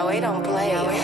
Yahweh don't play. What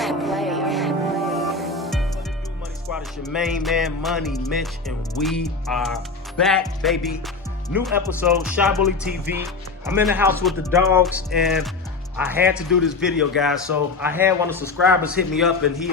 it do, Money Squad? It's your main man, Money Mitch, and we are back, baby. New episode, Shy Bully TV. I'm in the house with the dogs, and I had to do this video, guys. So I had one of the subscribers hit me up, and he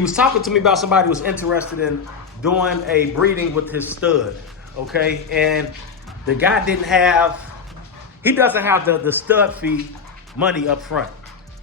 was talking to me about somebody who was interested in doing a breeding with his stud, okay? And the guy doesn't have the stud fee money up front.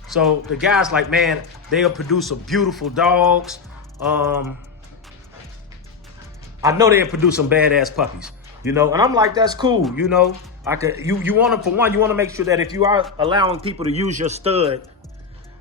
So the guy's like, man, they'll produce some beautiful dogs. I know they'll produce some badass puppies, you know? And I'm like, that's cool, you know? You want them, for one, you want to make sure that if you are allowing people to use your stud,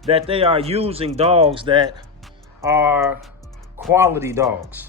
that they are using dogs that are quality dogs,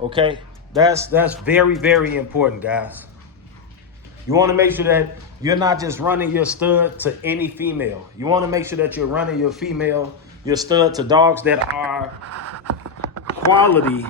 okay? That's very, very important, guys. You want to make sure that you're not just running your stud to any female. You want to make sure that you're running your stud to dogs that are quality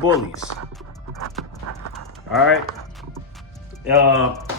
bullies. All right.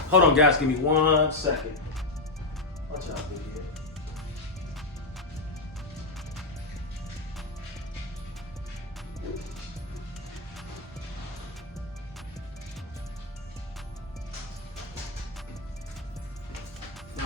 Hold on, guys. Give me 1 second. Watch out, big head.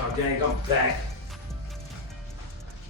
Oh, gang, I'm back.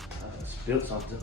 I spilled something.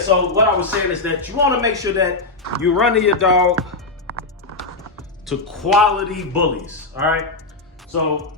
So what I was saying is that you want to make sure that you're running your dog to quality bullies, all right? So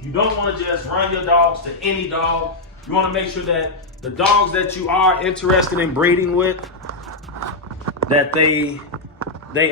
you don't want to just run your dogs to any dog. You want to make sure that the dogs that you are interested in breeding with, that they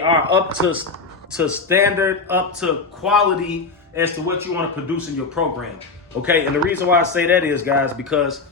are up to standard, up to quality as to what you want to produce in your program. Okay, and the reason why I say that is, guys, because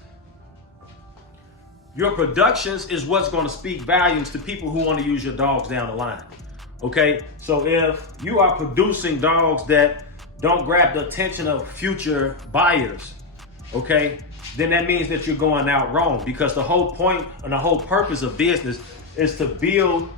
your productions is what's going to speak volumes to people who want to use your dogs down the line. Okay, so if you are producing dogs that don't grab the attention of future buyers, okay, then that means that you're going out wrong, because the whole point and the whole purpose of business is to build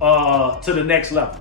to the next level.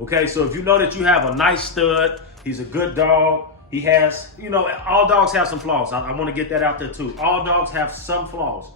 Okay, so if you know that you have a nice stud, he's a good dog, he has, you know, all dogs have some flaws. I want to get that out there too. All dogs have some flaws.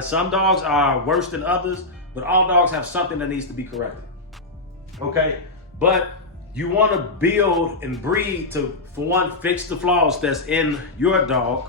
Some dogs are worse than others, but all dogs have something that needs to be corrected. Okay, but you want to build and breed to, for one, fix the flaws that's in your dog,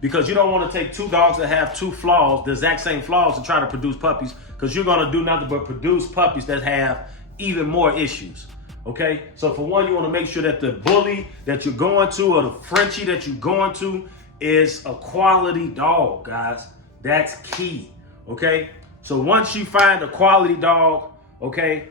because you don't want to take two dogs that have two flaws, the exact same flaws, and try to produce puppies, because you're going to do nothing but produce puppies that have even more issues. Okay, so for one, you want to make sure that the bully that you're going to, or the Frenchie that you're going to, is a quality dog, guys. That's key. Okay, so once you find a quality dog, okay,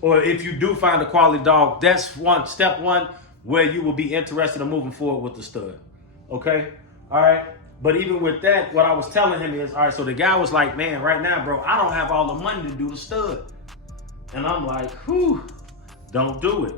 or if you do find a quality dog, that's step one where you will be interested in moving forward with the stud. Okay, all right. But even with that, what I was telling him is, all right, so the guy was like, man, right now, bro, I don't have all the money to do the stud. And I'm like, whew, don't do it.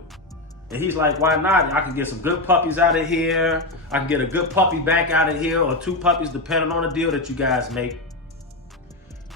And he's like, why not? I can get some good puppies out of here. I can get a good puppy back out of here, or two puppies, depending on the deal that you guys make,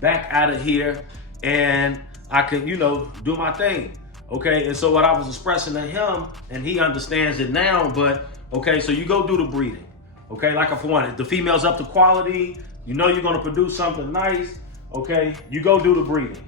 back out of here. And I can, you know, do my thing. Okay, and so what I was expressing to him, and he understands it now, but okay, so you go do the breeding. Okay, like for one, if the female's up to quality, you know you're gonna produce something nice, okay, you go do the breeding.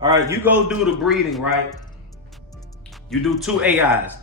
All right, you go do the breeding, right? You do 2 AIs,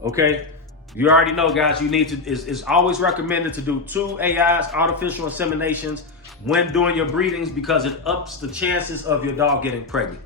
okay? You already know, guys, you need to, it's always recommended to do 2 AIs, artificial inseminations, when doing your breedings, because it ups the chances of your dog getting pregnant,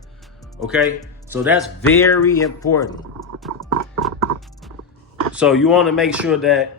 okay? So that's very important. So you wanna make sure that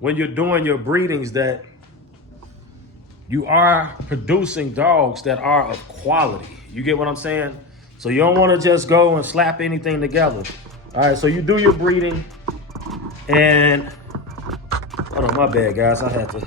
when you're doing your breedings that you are producing dogs that are of quality. You get what I'm saying? So you don't want to just go and slap anything together. All right, so you do your breeding, and hold on, my bad, guys. I had to.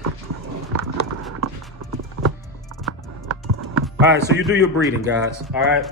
All right, so you do your breeding, guys. All right,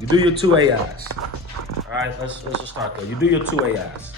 you do your 2 AIs. All right, let's just start there. You do your 2 AIs.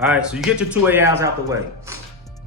All right, so you get your 2 AIs out the way.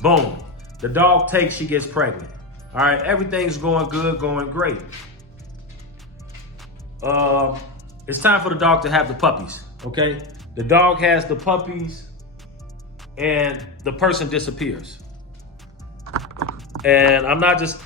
Boom. The dog takes, she gets pregnant. All right, everything's going good, going great. it's time for the dog to have the puppies, okay? The dog has the puppies and the person disappears. And I'm not just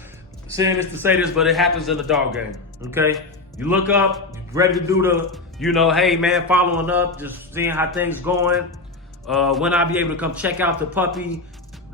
saying this to say this, but it happens in the dog game, okay? You look up, you're ready to do the, hey man, following up, just seeing how things going. When I'll be able to come check out the puppy,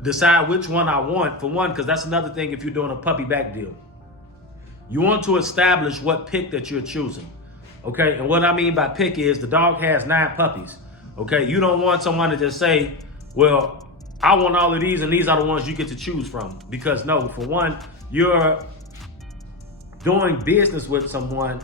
decide which one I want, for one, because that's another thing if you're doing a puppy back deal. You want to establish what pick that you're choosing, okay? And what I mean by pick is the dog has 9 puppies, okay? You don't want someone to just say, well, I want all of these and these are the ones you get to choose from. Because no, for one, you're doing business with someone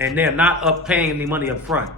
and they're not paying any money up front.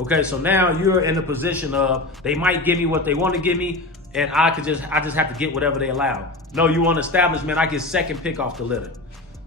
Okay, so now you're in the position of they might give me what they want to give me and I just have to get whatever they allow. No, you want to establish, man, I get second pick off the litter.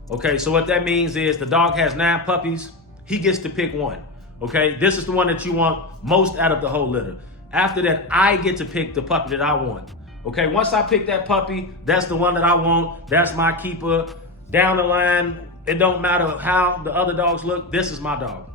Okay, so what that means is the dog has 9 puppies, he gets to pick one. Okay, this is the one that you want most out of the whole litter. After that, I get to pick the puppy that I want. Okay, once I pick that puppy, that's the one that I want. That's my keeper. Down the line, it don't matter how the other dogs look, this is my dog.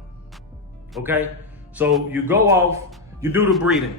Okay, so you go off, you do the breeding.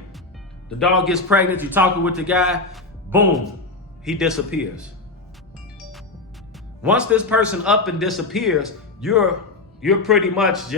The dog gets pregnant, you talking with the guy, boom, he disappears. Once this person up and disappears, you're pretty much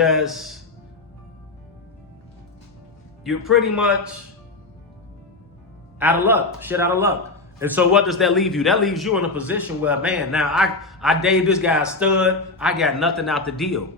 out of luck, shit out of luck. And so what does that leave you? That leaves you in a position where, man, now I dated this guy a stud, I got nothing out the deal.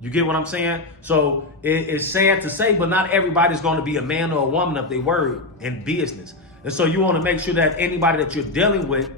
You get what I'm saying? So it's sad to say, but not everybody's going to be a man or a woman of their word in business. And so you want to make sure that anybody that you're dealing with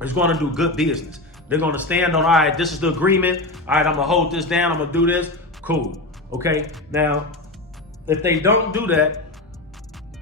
is going to do good business. They're going to stand on, all right, this is the agreement. All right, I'm going to hold this down. I'm going to do this. Cool. Okay. Now, if they don't do that,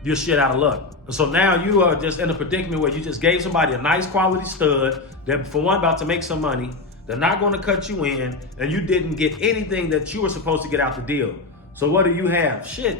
you're shit out of luck. And so now you are just in a predicament where you just gave somebody a nice quality stud that, for one, about to make some money. They're not going to cut you in, and you didn't get anything that you were supposed to get out the deal. So what do you have? Shit.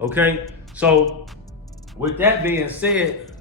Okay. So with that being said,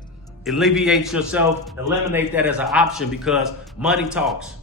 alleviate yourself, eliminate that as an option because money talks.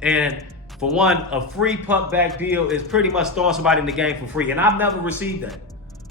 And for one, a free pup back deal is pretty much throwing somebody in the game for free. And I've never received that.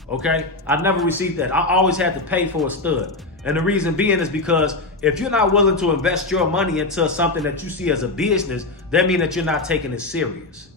Okay? I've never received that. I always had to pay for a stud. And the reason being is because if you're not willing to invest your money into something that you see as a business, that means that you're not taking it serious.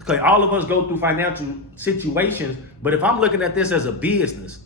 Okay, all of us go through financial situations, but if I'm looking at this as a business,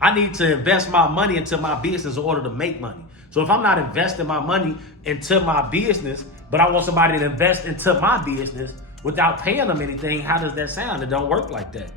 I need to invest my money into my business in order to make money. So if I'm not investing my money into my business, but I want somebody to invest into my business without paying them anything, how does that sound? It don't work like that.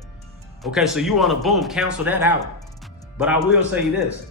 Okay, so you want to, boom, cancel that out. But I will say this.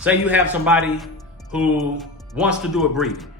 Say you have somebody who wants to do a breeding.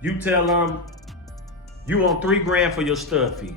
You tell them you want $3,000 for your stud fee.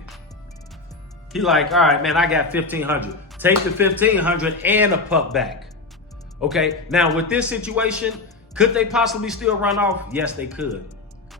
He like, all right, man, I got $1,500. Take the $1,500 and a pup back. Okay, now with this situation, could they possibly still run off? Yes, they could.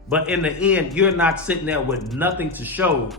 But in the end, you're not sitting there with nothing to show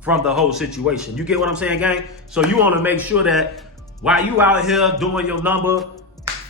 from the whole situation. You get what I'm saying, gang? So you want to make sure that while you out here doing your number,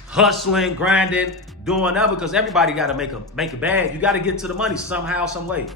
hustling, grinding, doing whatever, because everybody got to make a bag. You got to get to the money somehow, some way.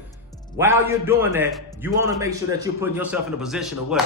While you're doing that, you want to make sure that you're putting yourself in a position of what?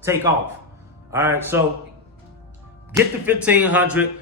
Take off. All right, so get the $1,500.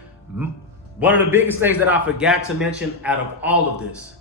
One of the biggest things that I forgot to mention out of all of this,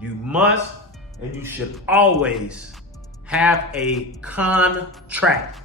you must and you should always have a contract.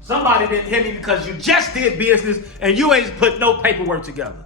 Somebody didn't hit me because you just did business and you ain't put no paperwork together.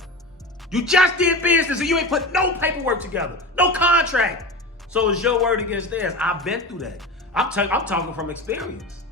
You just did business and you ain't put no paperwork together. No contract. So it's your word against theirs. I've been through that. I'm talking from experience.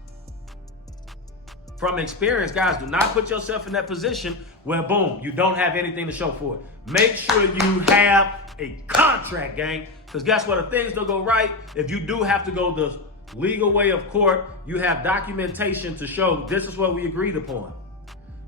From experience, guys, do not put yourself in that position where, boom, you don't have anything to show for it. Make sure you have a contract, gang. Because guess what? If things don't go right, if you do have to go the legal way of court, you have documentation to show this is what we agreed upon.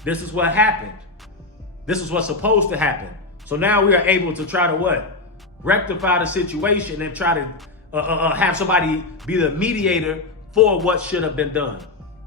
This is what happened. This is what's supposed to happen. So now we are able to try to what? Rectify the situation and try to have somebody be the mediator for what should have been done.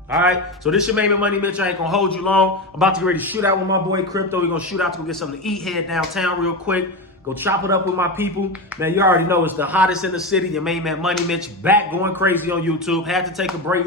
All right, so this your Make Me Money Mitch. I ain't gonna hold you long. I'm about to get ready to shoot out with my boy Crypto. We're gonna shoot out to go get something to eat, head downtown real quick. Go chop it up with my people. Man, you already know it's the hottest in the city. Your main man, Money Mitch, back going crazy on YouTube. Had to take a break.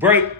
YouTube,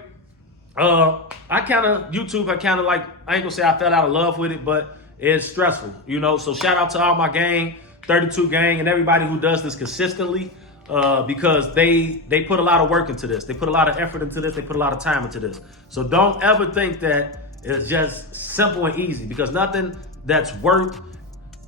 I ain't gonna say I fell out of love with it, but it's stressful, you know? So shout out to all my gang, 32 gang, and everybody who does this consistently, because they put a lot of work into this. They put a lot of effort into this. They put a lot of time into this. So don't ever think that it's just simple and easy, because nothing that's worth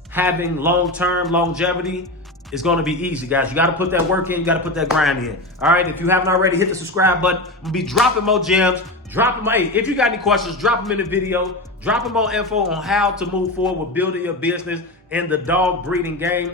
having long-term longevity is going to be easy, guys. You got to put that work in. You got to put that grind in. All right. If you haven't already, hit the subscribe button. I'm going to be dropping more gems. If you got any questions, drop them in the video. Drop them more info on how to move forward with building your business in the dog breeding game.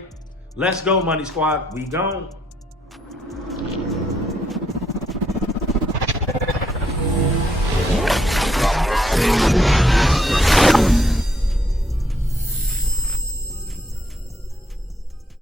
Let's go, Money Squad. We gone.